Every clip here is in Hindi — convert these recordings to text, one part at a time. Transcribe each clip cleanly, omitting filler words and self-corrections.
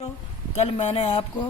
तो कल मैंने आपको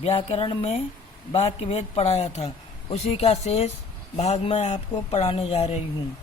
व्याकरण में वाक्य भेद पढ़ाया था, उसी का शेष भाग मैं आपको पढ़ाने जा रही हूँ।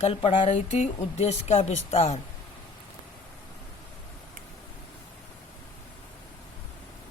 कल पढ़ा रही थी उद्देश्य का विस्तार।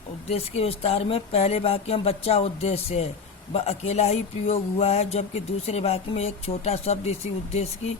उद्देश्य के विस्तार में पहले वाक्य में बच्चा उद्देश्य है, वह अकेला ही प्रयोग हुआ है, जबकि दूसरे वाक्य में एक छोटा शब्द इसी उद्देश्य की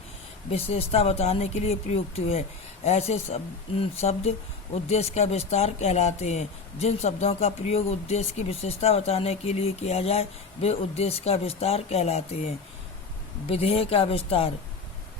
विशेषता बताने के लिए प्रयुक्त हुए। ऐसे शब्द उद्देश्य का विस्तार कहलाते हैं। जिन शब्दों का प्रयोग उद्देश्य की विशेषता बताने के लिए किया जाए वे उद्देश्य का विस्तार कहलाते हैं। विधेय का विस्तार,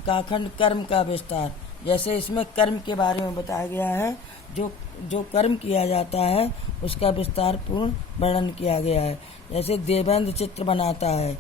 काखंड कर्म का विस्तार। जैसे इसमें कर्म के बारे में बताया गया है, जो कर्म किया जाता है उसका विस्तार पूर्ण वर्णन किया गया है। जैसे देवेंद्र चित्र बनाता है,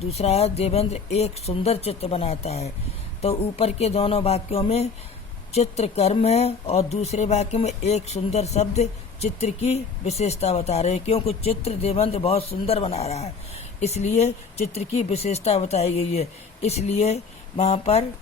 दूसरा है देवेंद्र एक सुंदर चित्र बनाता है। तो ऊपर के दोनों वाक्यों में चित्र कर्म है और दूसरे वाक्य में एक सुंदर शब्द चित्र की विशेषता बता रहे हैं, क्योंकि चित्र देवेंद्र बहुत सुंदर बना रहा है, इसलिए चित्र की विशेषता बताई गई है। इसलिए वहाँ पर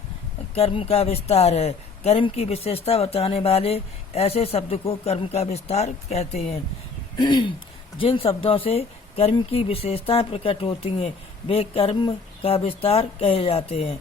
कर्म का विस्तार है। कर्म की विशेषता बताने वाले ऐसे शब्द को कर्म का विस्तार कहते हैं। जिन शब्दों से कर्म की विशेषताएं प्रकट होती हैं वे कर्म का विस्तार कहे जाते हैं।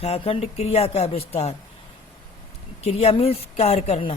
खाखंड क्रिया का विस्तार। क्रिया मीन्स कार्य करना,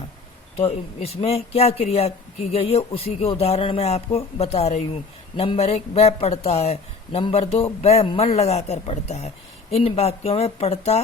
तो इसमें क्या क्रिया की गई है उसी के उदाहरण में आपको बता रही हूँ। नंबर 1 वह पढ़ता है, नंबर 2 वह मन लगाकर पढ़ता है। इन वाक्यों में पढ़ता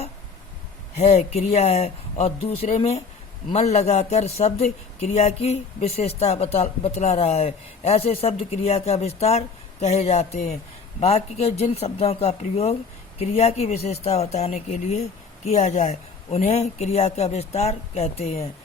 है क्रिया है और दूसरे में मन लगाकर शब्द क्रिया की विशेषता बतला रहा है। ऐसे शब्द क्रिया का विस्तार कहे जाते हैं। वाक्य के जिन शब्दों का प्रयोग क्रिया की विशेषता बताने के लिए किया जाए उन्हें क्रिया का विस्तार कहते हैं।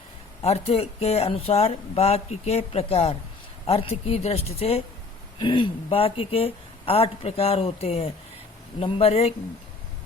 अर्थ के अनुसार वाक्य के प्रकार। अर्थ की दृष्टि से वाक्य के 8 प्रकार होते हैं। नंबर 1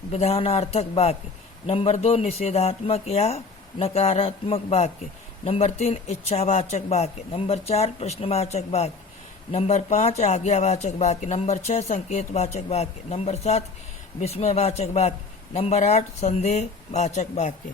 विधानार्थक वाक्य, नंबर 2 निषेधात्मक या नकारात्मक वाक्य, नंबर 3 इच्छावाचक वाक्य, नंबर 4 प्रश्नवाचक वाक्य, नंबर 5 आज्ञावाचक वाक्य, नंबर 6 संकेतवाचक वाक्य, नंबर 7 विस्मयवाचक वाक्य, नंबर 8 संदेहवाचक वाक्य।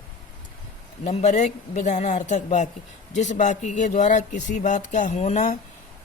नंबर 1 विधानार्थक वाक्य, जिस वाक्य के द्वारा किसी बात का होना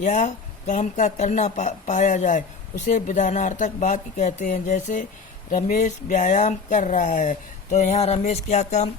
या काम का करना पाया जाए उसे विधानार्थक वाक्य कहते हैं। जैसे रमेश व्यायाम कर रहा है, तो यहाँ रमेश क्या काम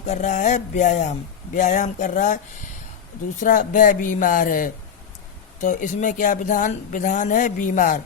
कर रहा है? व्यायाम कर रहा है। दूसरा वह बीमार है, तो इसमें क्या विधान है? बीमार,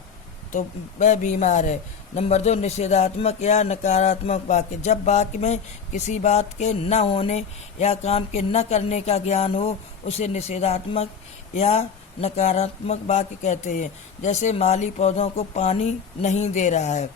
तो वह बीमार है। नंबर 2 निषेधात्मक या नकारात्मक वाक्य, जब वाक्य में किसी बात के न होने या काम के न करने का ज्ञान हो उसे निषेधात्मक या नकारात्मक वाक्य कहते हैं। जैसे माली पौधों को पानी नहीं दे रहा है,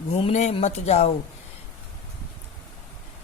घूमने मत जाओ।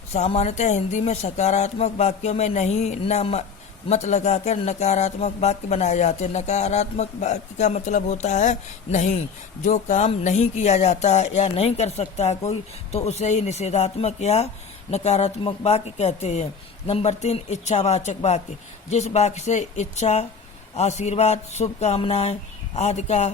सामान्यतः हिंदी में सकारात्मक वाक्यों में नहीं न मत लगाकर नकारात्मक वाक्य बनाए जाते हैं। नकारात्मक वाक्य का मतलब होता है नहीं, जो काम नहीं किया जाता या नहीं कर सकता कोई, तो उसे ही निषेधात्मक या नकारात्मक वाक्य कहते हैं। नंबर 3 इच्छावाचक वाक्य, जिस वाक्य से इच्छा, आशीर्वाद, शुभकामनाएं आदि का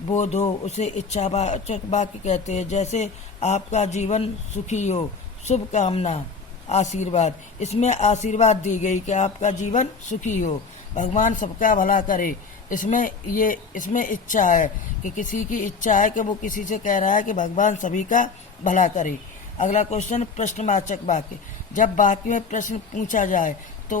बोध हो उसे इच्छावाचक वाक्य कहते हैं। जैसे आपका जीवन सुखी हो, शुभकामना, आशीर्वाद। इसमें आशीर्वाद दी गई कि आपका जीवन सुखी हो, भगवान सबका भला करे। इसमें इच्छा है कि किसी की इच्छा है कि वो किसी से कह रहा है कि भगवान सभी का भला करे। अगला क्वेश्चन प्रश्नवाचक वाक्य, जब वाक्य में प्रश्न पूछा जाए तो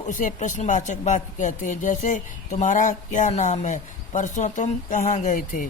उसे प्रश्नवाचक वाक्य कहते हैं। जैसे तुम्हारा क्या नाम है, परसों तुम कहाँ गए थे।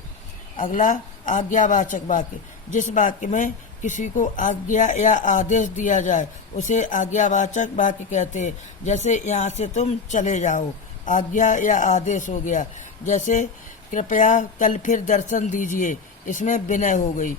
अगला आज्ञावाचक वाक्य, जिस वाक्य में किसी को आज्ञा या आदेश दिया जाए उसे आज्ञावाचक वाक्य कहते हैं। जैसे यहाँ से तुम चले जाओ, आज्ञा या आदेश हो गया। जैसे कृपया कल फिर दर्शन दीजिए, इसमें विनय हो गई,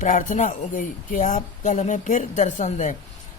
प्रार्थना हो गई कि आप कल हमें फिर दर्शन दें।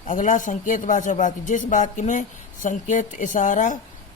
अगला संकेतवाचक वाक्य, जिस वाक्य में संकेत इशारा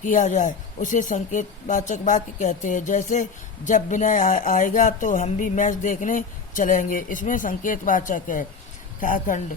किया जाए उसे संकेतवाचक वाक्य कहते हैं। जैसे जब विनय आएगा तो हम भी मैच देखने चलेंगे, इसमें संकेतवाचक है। खाखंड,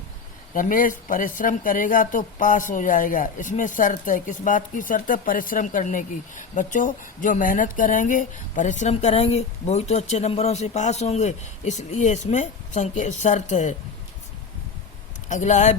रमेश परिश्रम करेगा तो पास हो जाएगा, इसमें शर्त है। किस बात की शर्त है? परिश्रम करने की। बच्चों जो मेहनत करेंगे, परिश्रम करेंगे, वही तो अच्छे नंबरों से पास होंगे, इसलिए इसमें शर्त है। अगला है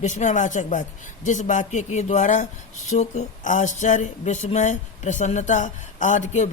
विस्मयवाचक वाक्य, जिस वाक्य के द्वारा सुख, आश्चर्य, विस्मय, प्रसन्नता आदि के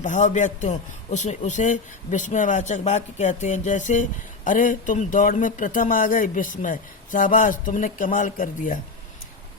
भाव व्यक्त हों उसे विस्मयवाचक वाक्य कहते हैं। जैसे, अरे तुम दौड़ में प्रथम आ गए, विस्मय, शाबाश तुमने कमाल कर दिया।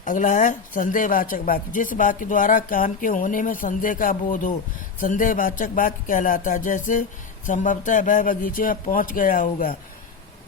अगला है संदेहवाचक वाक्य, जिस वाक्य द्वारा काम के होने में संदेह का बोध हो संदेहवाचक वाक्य कहलाता है। जैसे, संभवतः वह बगीचे में पहुंच गया होगा,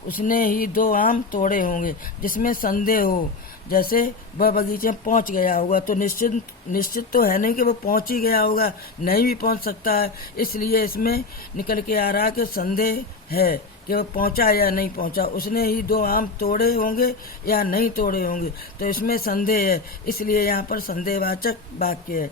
उसने ही 2 आम तोड़े होंगे, जिसमें संदेह हो। जैसे, वह बगीचे में पहुंच गया होगा, तो निश्चित तो है नहीं कि वो पहुंच ही गया होगा, नहीं भी पहुंच सकता है। इसलिए इसमें निकल के आ रहा कि संदेह है कि वह पहुंचा या नहीं पहुंचा, उसने ही 2 आम तोड़े होंगे या नहीं तोड़े होंगे, तो इसमें संदेह है, इसलिए यहाँ पर संदेहवाचक वाक्य है।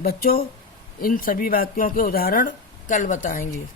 बच्चों, इन सभी वाक्यों के उदाहरण कल बताएंगे।